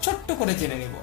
ছোট্ট করে জেনে নেব।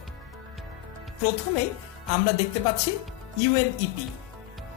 প্রথমেই আমরা দেখতে পাচ্ছি ইউএনইপি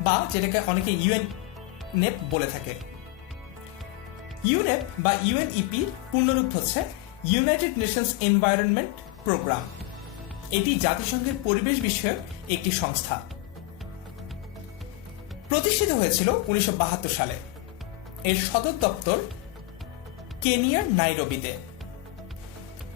বা যেটাকে অনেকে ইউএনএপ বলে থাকে। ইউএনএপ বা ইউএনইপি পূর্ণরূপ হচ্ছে ইউনাইটেড নেশনস এনভায়রনমেন্ট প্রোগ্রাম। এটি জাতিসংঘের পরিবেশ বিষয়ক একটি সংস্থা। প্রতিষ্ঠিত হয়েছিল 1972 সালে। এর সদর দপ্তর কেনিয়ার নাইরোবিতে।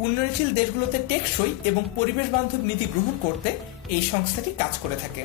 উন্নয়নশীল দেশগুলোতে টেকসই এবং পরিবেশ বান্ধব নীতি গ্রহণ করতে এই সংস্থাটি কাজ করে থাকে।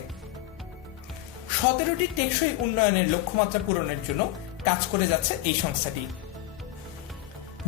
17টি টেকসই উন্নয়নের লক্ষ্যমাত্রা পূরণের জন্য কাজ করে যাচ্ছে এই সংস্থাটি।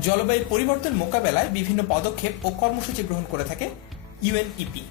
জলবায়ু পরিবর্তন মোকাবেলায় বিভিন্ন পদক্ষেপ ও কর্মসূচি গ্রহণ করে থাকে ইউএনইপি।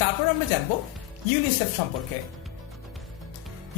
তারপর আমরা জানব ইউনিসেফ সম্পর্কে।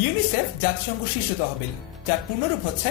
ইউনিসেফ জাতিসংঘ শীর্ষ তহবিল, যার পূর্ণরূপ হচ্ছে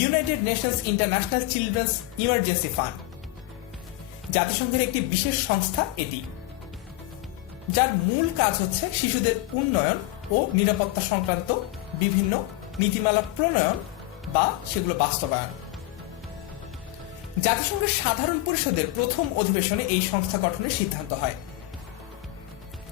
United Nations international children's emergency fund. জাতিসংঘের একটি বিশেষ সংস্থা এটি, যার মূল কাজ হচ্ছে শিশুদের উন্নয়ন ও নিরাপত্তা সংক্রান্ত বিভিন্ন নীতিমালা প্রণয়ন বা সেগুলো বাস্তবায়ন। জাতিসংঘের সাধারণ পরিষদের প্রথম অধিবেশনে এই সংস্থা গঠনের সিদ্ধান্ত হয়।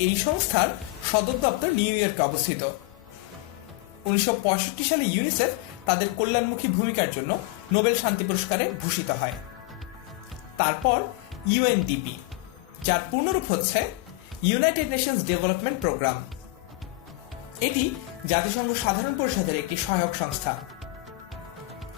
এই সংস্থার সদর দপ্তর নিউ ইয়র্কে অবস্থিত। 1965 সালে ইউনিসেফ তাদের কল্যাণমুখী ভূমিকার জন্য নোবেল শান্তি পুরস্কারে ভূষিত হয়। তারপর ইউএনডিপি, যার পূর্ণরূপ হচ্ছে ইউনাইটেড নেশনস ডেভেলপমেন্ট প্রোগ্রাম। এটি জাতিসংঘ সাধারণ পরিষদের একটি সহায়ক সংস্থা।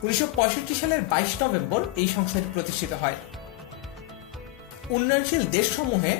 1965 সালের 22 নভেম্বর এই সংস্থাটি প্রতিষ্ঠিত হয়। উন্নয়নশীল দেশসমূহে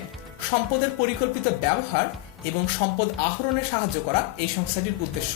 সম্পদের পরিকল্পিত ব্যবহার এবং সম্পদ আহরণে সাহায্য করা এই সংস্থাটির উদ্দেশ্য।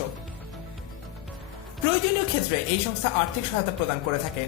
প্রয়োজনীয় ক্ষেত্রে এই সংস্থা আর্থিক সহায়তা প্রদান করে থাকে।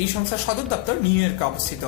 এই সংস্থার সদর দপ্তর নিউ ইয়র্কে অবস্থিত।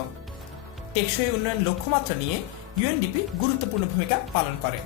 টেকসই উন্নয়ন লক্ষ্যমাত্রা নিয়ে ইউএনডিপি গুরুত্বপূর্ণ ভূমিকা পালন করে।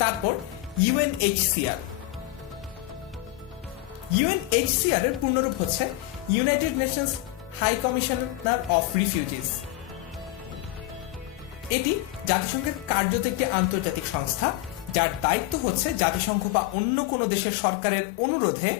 তারপর ইউএনএইচসিআর। ইউএনএইচসিআর এর পূর্ণরূপ হচ্ছে United Nations high commissioner of refugees. এটি জাতিসংঘের কার্যত একটি আন্তর্জাতিক সংস্থা, যার দায়িত্ব হচ্ছে জাতিসংঘ বা অন্য কোনো দেশের সরকারের অনুরোধে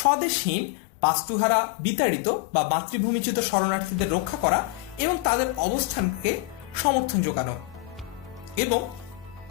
স্বদেশহীন, বাস্তুহারা, বিতাড়িত বা মাতৃভূমিচ্যুত শরণার্থীদের রক্ষা করা এবং তাদের অবস্থানকে সমর্থন যোগানো এবং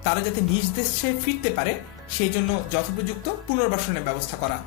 তারা যাতে নিজ দেশে ফিরতে পারে সেই জন্য যথোপযুক্ত পুনর্বাসনের ব্যবস্থা করা।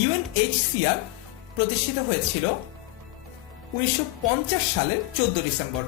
ইউএনএইচসিআর প্রতিষ্ঠিত হয়েছিল 1950 সালের 14 ডিসেম্বর।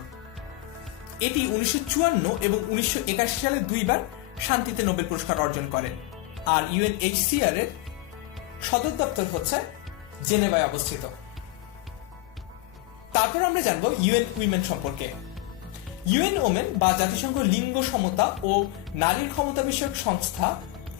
এটি 1954 এবং 1981 সালে দুইবার শান্তিতে নোবেল পুরস্কার অর্জন করে। আর ইউএনএইচসিআর এর সদর দপ্তর হচ্ছে জেনেভায় অবস্থিত। তারপর আমরা জানবো ইউএন উইমেন সম্পর্কে। ইউএন ওমেন বা জাতিসংঘ লিঙ্গ সমতা ও নারীর ক্ষমতা বিষয়ক সংস্থা,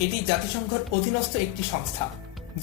এটি জাতিসংঘের অধীনস্থ একটি সংস্থা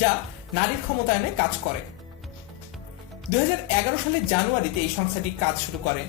যা নারীর ক্ষমতায়নে কাজ করে। 2011 সালের জানুয়ারিতে এই সংস্থাটি কাজ শুরু করে।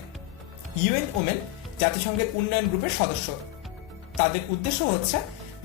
ইউএন ওমেন জাতিসংঘের উন্নয়ন গ্রুপের সদস্য। তাদের উদ্দেশ্য হচ্ছে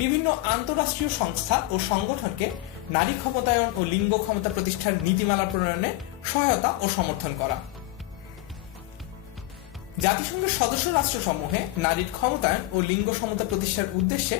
বিভিন্ন আন্তঃরাষ্ট্রীয় সংস্থা ও সংগঠনকে নারী ক্ষমতায়ন ও লিঙ্গ ক্ষমতা প্রতিষ্ঠার নীতিমালা প্রণয়নে সহায়তা ও সমর্থন করা। জাতিসংঘের সদস্য রাষ্ট্রসমূহে নারীর ক্ষমতায়ন ও লিঙ্গ সমতা প্রতিষ্ঠার উদ্দেশ্যে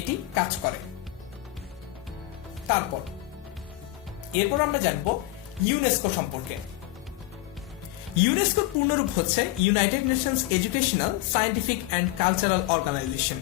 এটি কাজ করে। এরপর আমরা জানব ইউনেস্কো সম্পর্কে। ইউনেস্কোর পূর্ণরূপ হচ্ছে United Nations educational, scientific and cultural organisation.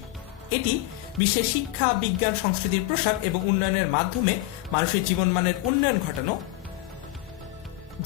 এটি বিশ্বের শিক্ষা, বিজ্ঞান, সংস্কৃতির প্রসার এবং উন্নয়নের মাধ্যমে মানুষের জীবনমানের উন্নয়ন ঘটানো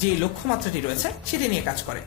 যে লক্ষ্যমাত্রাটি রয়েছে সেটি নিয়ে কাজ করে।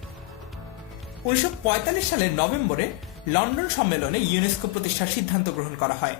1945 সালের নভেম্বরে লন্ডন সম্মেলনে ইউনেস্কো প্রতিষ্ঠার সিদ্ধান্ত গ্রহণ করা হয়।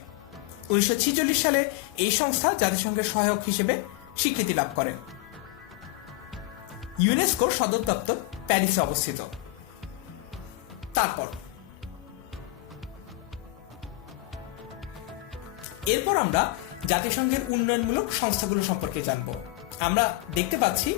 1946 সালে এই সংস্থা জাতিসংঘের সহায়ক হিসেবে স্বীকৃতি লাভ করে। ইউনেস্কোর সদর দপ্তর প্যারিসে অবস্থিত। এরপর আমরা জাতিসংঘের উন্নয়নমূলক সংস্থাগুলো সম্পর্কে জানব। আমরা দেখতে পাচ্ছি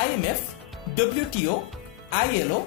IMF, WTO, ILO,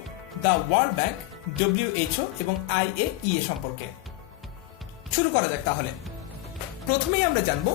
the world bank, WHO এবং আইএইএ সম্পর্কে। শুরু করা যাক তাহলে। প্রথমেই আমরা জানব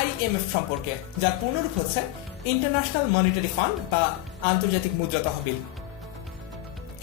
আইএমএফ সম্পর্কে, যার পূর্ণরূপ হচ্ছে ইন্টারন্যাশনাল মনিটারি ফান্ড বা আন্তর্জাতিক মুদ্রা তহবিল।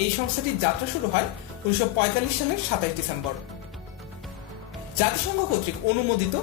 এই সংস্থাটির যাত্রা শুরু হয় 1945 সালের 27 ডিসেম্বর। জাতিসংঘ কর্তৃক অনুমোদিত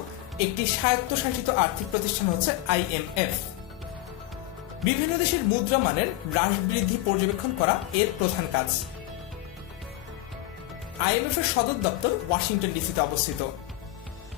একটি স্বায়ত্তশাসিত আর্থিক প্রতিষ্ঠান হচ্ছে IMF। বিভিন্ন দেশের মুদ্রা মানের হ্রাস বৃদ্ধি পর্যবেক্ষণ করা এর প্রধান কাজ। IMF এর সদর দপ্তর ওয়াশিংটন ডিসিতে অবস্থিত।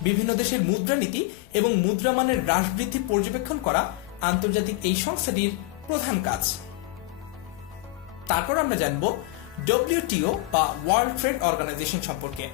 বিভিন্ন দেশের মুদ্রানীতি এবং মুদ্রামানের হ্রাস বৃদ্ধি পর্যবেক্ষণ করা আন্তর্জাতিক এই সংস্থাটির প্রধান কাজ। তারপর আমরা জানব WTO বা ওয়ার্ল্ড ট্রেড অর্গানাইজেশন সম্পর্কে।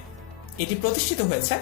এটি প্রতিষ্ঠিত হয়েছে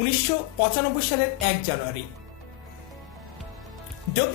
1995 সালের 1 জানুয়ারি।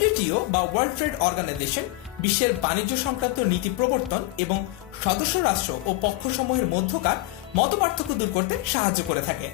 WTO বা ওয়ার্ল্ড ট্রেড অর্গানাইজেশন বিশ্বের বাণিজ্য সংক্রান্ত নীতি প্রবর্তন এবং সদস্য রাষ্ট্র ও পক্ষসমূহের মধ্যকার মতপার্থক্য দূর করতে সাহায্য করে থাকে।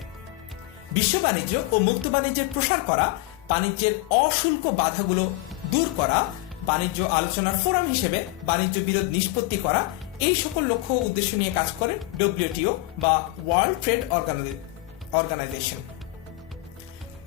বিশ্ব বাণিজ্য ও মুক্ত বাণিজ্যের প্রসার করা, বাণিজ্যের অশুল্ক বাধাগুলো দূর করা, বাণিজ্য আলোচনার ফোরাম হিসেবে বাণিজ্য বিরোধ নিষ্পত্তি করা, এই সকল লক্ষ্য ও উদ্দেশ্য নিয়ে কাজ করে WTO বা ওয়ার্ল্ড ট্রেড অর্গানাইজেশন।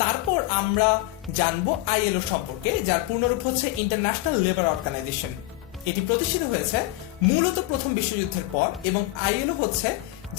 তারপর আমরা জানবো ILO সম্পর্কে, যার পূর্ণরূপ হচ্ছে ইন্টারন্যাশনাল লেবার অর্গানাইজেশন। এটি প্রতিষ্ঠিত হয়েছে মূলত প্রথম বিশ্বযুদ্ধের পর এবং ILO হচ্ছে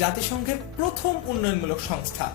জাতিসংঘের প্রথম উন্নয়নমূলক সংস্থা।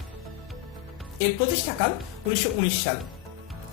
এর প্রতিষ্ঠাকাল 1919 সাল।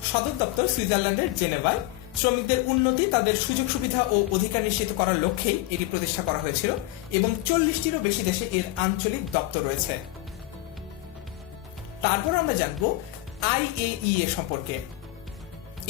সদর দপ্তর সুইজারল্যান্ডের জেনেভায়। শ্রমিকদের উন্নতি, তাদের সুযোগ সুবিধা ও অধিকার নিশ্চিত করার লক্ষ্যেই এটি প্রতিষ্ঠা করা হয়েছিল এবং 40টিরও বেশি দেশে এর আঞ্চলিক দপ্তর রয়েছে। তারপর আমরা জানবো IAEA সম্পর্কে।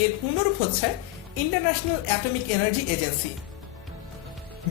এর পূর্ণরূপ হচ্ছে ইন্টারন্যাশনাল অ্যাটমিক এনার্জি এজেন্সি।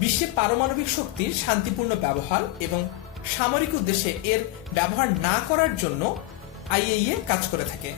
বিশ্বে পারমাণবিক শক্তির শান্তিপূর্ণ ব্যবহার এবং সামরিক উদ্দেশ্যে এর ব্যবহার না করার জন্য IAEA কাজ করে থাকে।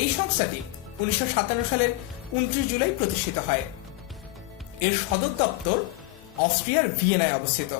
এই সংস্থাটি 1957 সালের 29 জুলাই প্রতিষ্ঠিত হয়। এর সদর দপ্তর অস্ট্রিয়ার ভিয়েনায় অবস্থিত।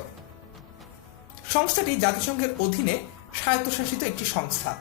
সংস্থাটি জাতিসংঘের অধীনে স্বায়ত্তশাসিত একটি সংস্থা।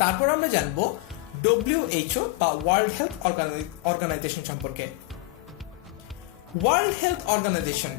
তারপর আমরা জানব WHO বা ওয়ার্ল্ড হেলথ অর্গানাইজেশন সম্পর্কে। ওয়ার্ল্ড হেলথ অর্গানাইজেশন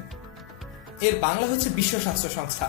এর বাংলা হচ্ছে বিশ্ব স্বাস্থ্য সংস্থা।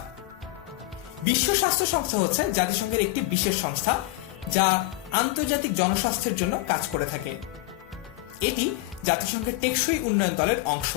বিশ্ব স্বাস্থ্য সংস্থা হচ্ছে জাতিসংঘের একটি বিশেষ সংস্থা যা আন্তর্জাতিক জনস্বাস্থ্যের জন্য কাজ করে থাকে। এটি জাতিসংঘের টেকসই উন্নয়ন দলের অংশ।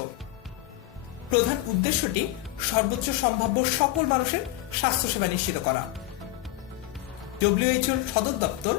প্রধান উদ্দেশ্যটি সর্বোচ্চ সম্ভাব্য সকল মানুষের স্বাস্থ্যসেবা নিশ্চিত করা। WHO সদর দপ্তর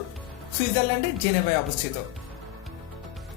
সুইজারল্যান্ডের জেনেভায় অবস্থিত।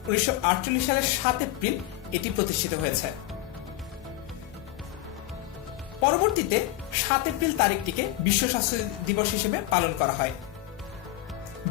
1948 সালের 7 এপ্রিল এটি প্রতিষ্ঠিত হয়েছে। পরবর্তীতে 7 এপ্রিল তারিখটিকে বিশ্ব স্বাস্থ্য দিবস হিসেবে পালন করা হয়।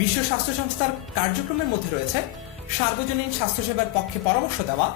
বিশ্ব স্বাস্থ্য সংস্থার কার্যক্রমের মধ্যে রয়েছে সার্বজনীন স্বাস্থ্যসেবার পক্ষে পরামর্শ দেওয়া,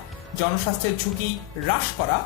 জনস্বাস্থ্যের ঝুঁকি হ্রাস করা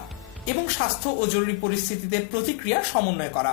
এবং স্বাস্থ্য ও জরুরি পরিস্থিতিতে প্রতিক্রিয়া সমন্বয় করা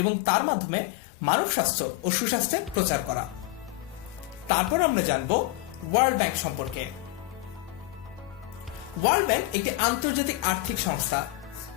এবং তার মাধ্যমে মানব স্বাস্থ্য ও সুস্বাস্থ্যের প্রচার করা। তারপর আমরা জানব ওয়ার্ল্ড ব্যাংক সম্পর্কে। ওয়ার্ল্ড ব্যাংক একটি আন্তর্জাতিক আর্থিক সংস্থা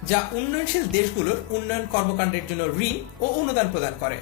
যা উন্নয়নশীল দেশগুলোর উন্নয়ন কর্মকাণ্ডের জন্য ঋণ ও অনুদান প্রদান করে।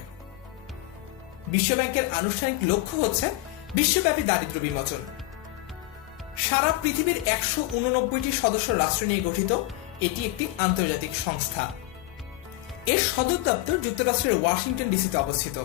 বিশ্বব্যাংকের আনুষ্ঠানিক লক্ষ্য হচ্ছে বিশ্বব্যাপী দারিদ্র্য বিমোচন। সারা পৃথিবীর 189টি সদস্য রাষ্ট্র নিয়ে গঠিত এটি একটি আন্তর্জাতিক সংস্থা। এর সদর দপ্তর যুক্তরাষ্ট্রের ওয়াশিংটন ডিসিতে অবস্থিত।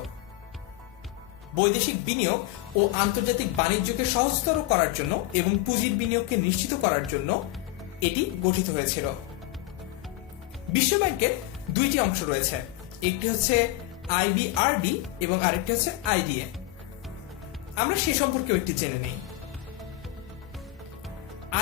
বৈদেশিক বিনিয়োগ ও আন্তর্জাতিক বাণিজ্যকে সহজতর করার জন্য এবং পুঁজির বিনিয়োগকে নিশ্চিত করার জন্য এটি গঠিত হয়েছিল। বিশ্বব্যাংকের 2টি অংশ রয়েছে, একটি হচ্ছে IBRD এবং আরেকটি হচ্ছে IDA। আমরা সে সম্পর্কেও একটি জেনে নেই।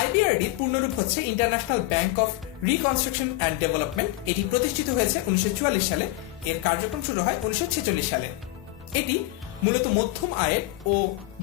IBRD পূর্ণরূপ হচ্ছে international bank of reconstruction and development. এটি প্রতিষ্ঠিত হয়েছে 1944 সালে। এর কার্যক্রম শুরু হয় 1946 সালে। এটি মূলত মধ্যম আয়ের ও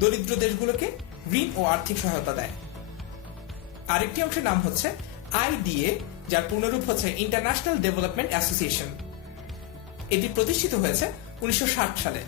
দরিদ্র দেশগুলোকে ঋণ ও আর্থিক সহায়তা দেয়। আরেকটি অংশের নাম হচ্ছে IDA, যার পূর্ণরূপ হচ্ছে ইন্টারন্যাশনাল ডেভেলপমেন্ট অ্যাসোসিয়েশন। এটি প্রতিষ্ঠিত হয়েছে 1960 সালে।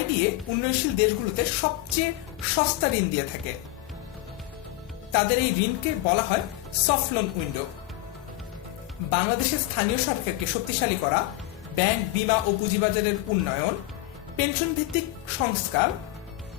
IDA উন্নয়নশীল দেশগুলোতে সবচেয়ে সস্তা ঋণ দিয়ে থাকে। তাদের এই ঋণকে বলা হয় সফট লোন উইন্ডো। বাংলাদেশের স্থানীয় সরকারকে শক্তিশালী করা, ব্যাংক, বীমা ও পুঁজিবাজারের উন্নয়ন, পেনশন ভিত্তিক সংস্কার,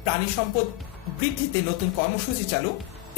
প্রাণী সম্পদ বৃদ্ধিতে নতুন কর্মসূচি চালু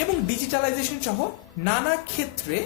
এবং ডিজিটালাইজেশন সহ নানা ক্ষেত্রে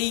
এই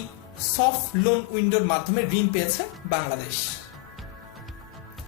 সফট লোন উইন্ডোর মাধ্যমে ঋণ পেয়েছে বাংলাদেশ।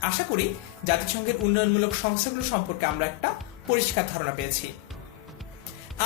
আশা করি জাতিসংঘের উন্নয়নমূলক সংস্থাগুলো সম্পর্কে আমরা একটা পরিষ্কার ধারণা পেয়েছি।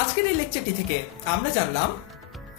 আজকের এই লেকচারটি থেকে আমরা জানলাম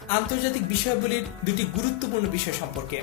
আন্তর্জাতিক বিষয়াবলীর দুটি গুরুত্বপূর্ণ বিষয় সম্পর্কে।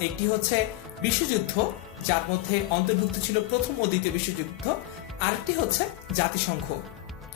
একটি হচ্ছে বিশ্বযুদ্ধ, যার মধ্যে অন্তর্ভুক্ত ছিল প্রথম ও দ্বিতীয় বিশ্বযুদ্ধ। আরেকটি হচ্ছে জাতিসংঘ,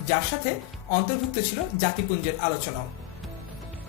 যার সাথে অন্তর্ভুক্ত ছিল জাতিপুঞ্জের আলোচনাও।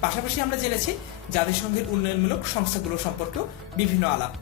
পাশাপাশি আমরা জেনেছি জাতিসংঘের উন্নয়নমূলক সংস্থাগুলো সম্পর্কেও বিভিন্ন আলাপ।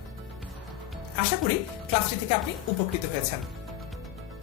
আশা করি ক্লাসটি থেকে আপনি উপকৃত হয়েছেন।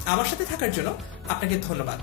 আমার সাথে থাকার জন্য আপনাকে ধন্যবাদ।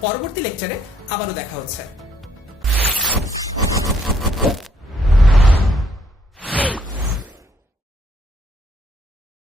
পরবর্তী লেকচারে আবারও দেখা হচ্ছে।